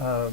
Um,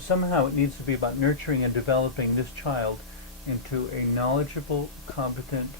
somehow it needs to be about nurturing and developing this child into a knowledgeable, competent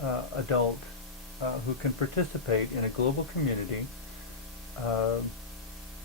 adult who can participate in a global community uh,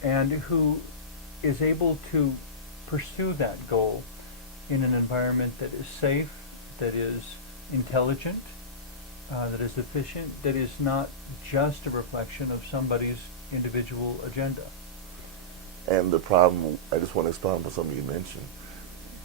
and who is able to pursue that goal in an environment that is safe, that is intelligent, that is efficient, that is not just a reflection of somebody's individual agenda. And the problem, I just want to expound on something you mentioned.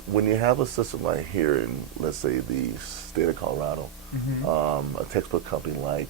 When you have a system like here in, let's say, the state of Colorado, a textbook company like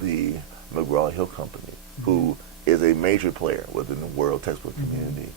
the McGraw-Hill Company, who is a major player within the world textbook community,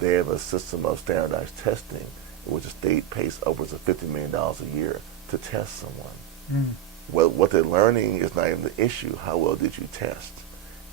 they have a system of standardized testing in which the state pays upwards of $50 million a year to test someone. Well, what they're learning is not even the issue. How well did you test?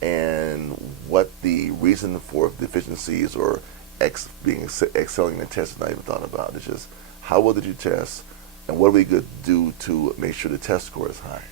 And what the reason for deficiencies or excelling in the test is not even thought about. It's just how well did you test, and what are we going to do to make sure the test score is high?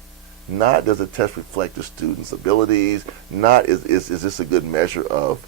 Not does the test reflect the student's abilities, not is this a good measure of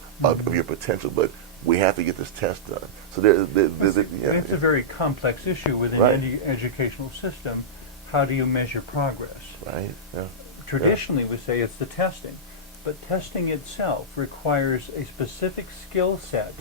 your potential, but we have to get this test done. So it's a very complex issue within any educational system. How do you measure progress? Right. Yeah. Traditionally, we say it's the testing. But testing itself requires a specific skill set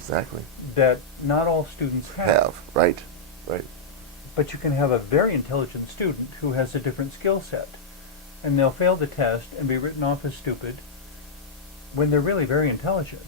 that not all students have. Right. But you can have a very intelligent student who has a different skill set, and they'll fail the test and be written off as stupid when they're really very intelligent.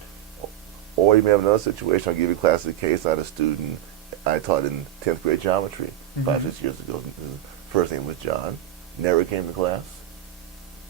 Or you may have another situation. I'll give you a classic case. I had a student I taught in 10th grade geometry 5-6 years ago. His first name was John. Never came to class.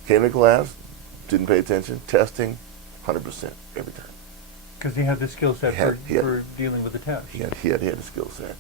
Came to class, didn't pay attention. Testing, 100% every time. Because he had the skill set for dealing with the test. He had the skill set.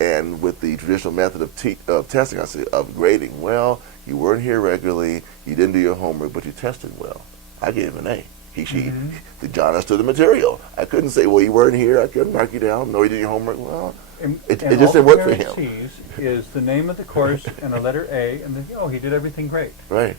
And with the traditional method of testing, I say, of grading, well, you weren't here regularly, you didn't do your homework, but you tested well. I gave an A. The John understood the material. I couldn't say, well, you weren't here, I couldn't mark you down, no, you did your homework. Well, it just didn't work for him. All the parent sees is the name of the course and a letter A, and then, he did everything great. Right.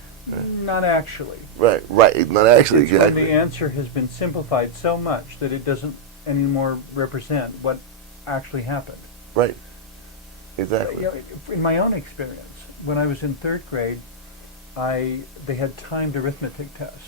Not actually. Right. Not actually, it's exactly. When the answer has been simplified so much that it doesn't anymore represent what actually happened. Right. Exactly. In my own experience, when I was in 3rd grade, they had timed arithmetic tests.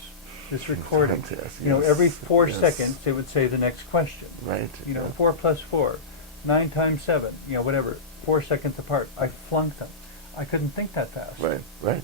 This recording. Test, every 4 seconds they would say the next question. Right. 4 plus 4, 9 times 7, whatever, 4 seconds apart. I flunked them. I couldn't think that fast. Right.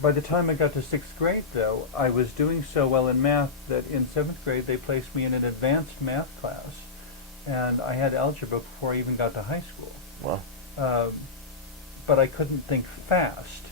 By the time I got to 6th grade, though, I was doing so well in math that in 7th grade they placed me in an advanced math class, and I had algebra before I even got to high school. Wow. But I couldn't think fast.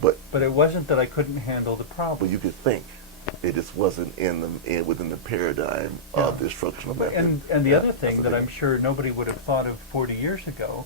But it wasn't that I couldn't handle the problem. But you could think. It just wasn't within the paradigm of the instructional method. And the other thing that I'm sure nobody would have thought of 40 years ago,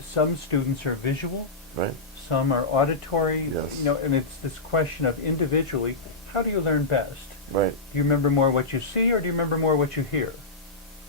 some students are visual. Right. Some are auditory. Yes. And it's this question of individually, how do you learn best? Right. Do you remember more what you see, or do you remember more what you hear?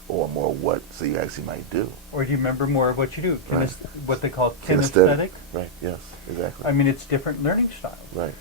Or more what you actually might do. Or do you remember more of what you do? Right. What they call kinesthetic. Right, yes, exactly. I mean, it's different learning styles. Right.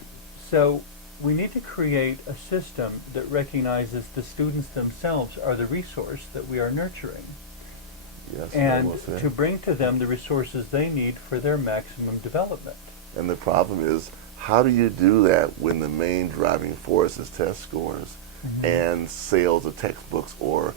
So we need to create a system that recognizes the students themselves are the resource that we are nurturing. Yes, and to bring to them the resources they need for their maximum development. And the problem is, how do you do that when the main driving force is test scores and sales of textbooks or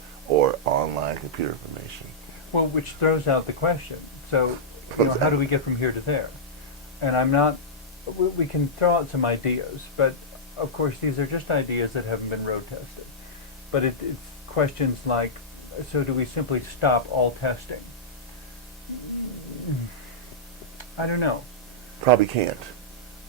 online computer information? Well, which throws out the question. So, how do we get from here to there? And we can throw out some ideas, but of course these are just ideas that haven't been road tested. But it's questions like, so do we simply stop all testing? I don't know. Probably can't.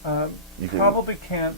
Probably can't.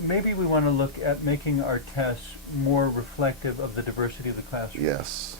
Maybe we want to look at making our tests more reflective of the diversity of the classroom. Yes.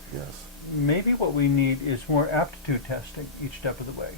Maybe what we need is more aptitude testing each step of the way.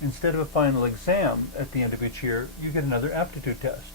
Instead of a final exam at the end of each year, you get another aptitude test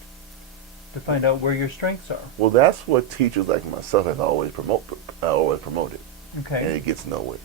to find out where your strengths are. Well, that's what teachers like myself have always promoted. Okay. And it gets nowhere.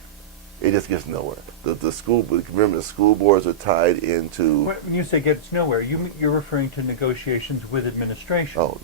It just gets nowhere. Remember, the school boards are tied into. When you say gets nowhere, you're referring to negotiations with administration. Oh,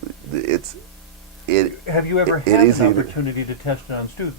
Have you ever it had is an even- opportunity to test it on students?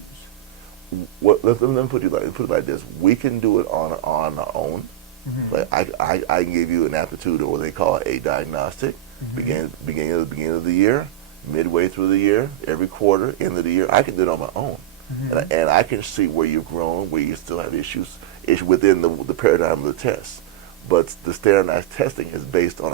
let me put it like this: we can do it on our own. Mm-hmm. Like I can give you an aptitude, or what they call a diagnostic, Mm-hmm. beginning of the year, midway through the year, every quarter, end of the year. I can do it on my own, Mm-hmm. and I can see where you've grown, where you still have issues within the paradigm of the test. But the standardized testing is based on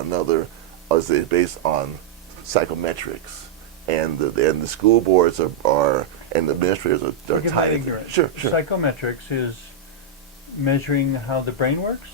is based on psychometrics, and the school boards are and the administrators are Forgive my tied into. ignorance. Sure. Psychometrics is measuring how the brain works?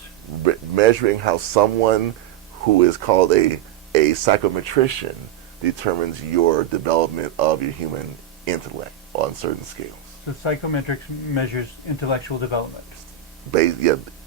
Measuring how someone who is called a psychometrician determines your development of your human intellect on certain scales. So psychometrics measures intellectual development.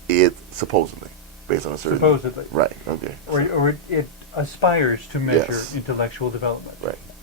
It supposedly based on a certain Supposedly. right. Okay. Or it aspires to measure Yes. intellectual development.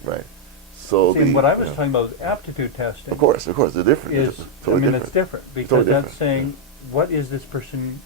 Right. So See, and what I was talking about with aptitude testing of course, they're different. is, They're totally different. it's different because Totally that's different, saying, what is this person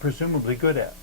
presumably good at?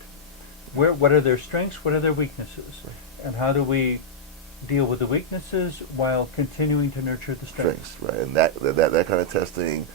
What are their strengths? What are their weaknesses? And how do we deal with the weaknesses while continuing to nurture the strengths? Right, and that kind of testing,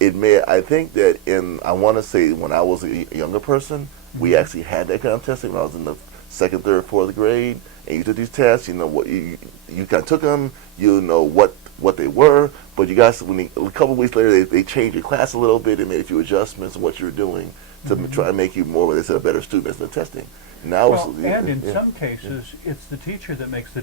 I think that I want to say when I was a younger person, we Mhm. actually had that kind of testing when I was in the second, third, fourth grade, and you took these tests. You know what you kind of took them. You know what they were, but you guys a couple of weeks later they changed your class a little bit and made a few adjustments in what you were doing to try and make you more, what they said, a better student in the testing. Now, Well, and in some cases, it's the teacher that makes the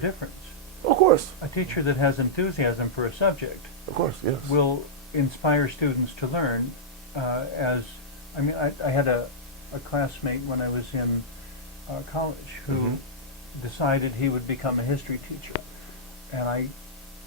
difference. of course, A teacher that has enthusiasm for a subject yes, will inspire students to learn. I had a classmate when I was in college who Mhm. decided he would become a history teacher. And I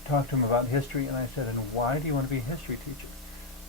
talked to him about history, and I said, and why do you want to be a history teacher?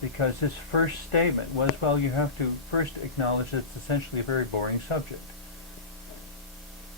Because his first statement was, well, you have to first acknowledge that it's essentially a very boring subject.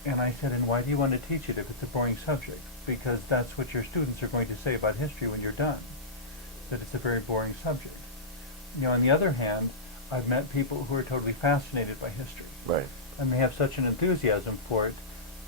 And I said, and why do you want to teach it if it's a boring subject? Because that's what your students are going to say about history when you're done, that it's a very boring subject. On the other hand, I've met people who are totally fascinated by history, right, and they have such an enthusiasm for it,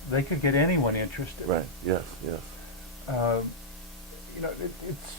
they could get anyone interested. right, yes. It's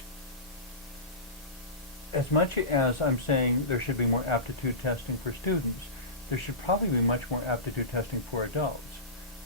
as much as I'm saying there should be more aptitude testing for students, there should probably be much more aptitude testing for adults,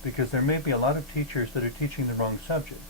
because there may be a lot of teachers that are teaching the wrong subject,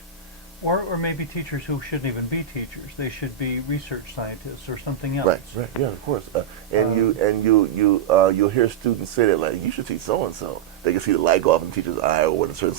or maybe teachers who shouldn't even be teachers. They should be research scientists or something else. Right, yeah, of course. You'll hear students say that, like, you should teach so and so. They can see the light go off in the teacher's eye, or when a certain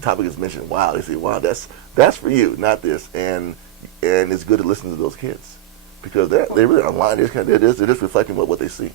topic is mentioned. Wow, they say, wow, that's for you, not this. And it's good to listen to those kids because they really are online. They're just reflecting what they see.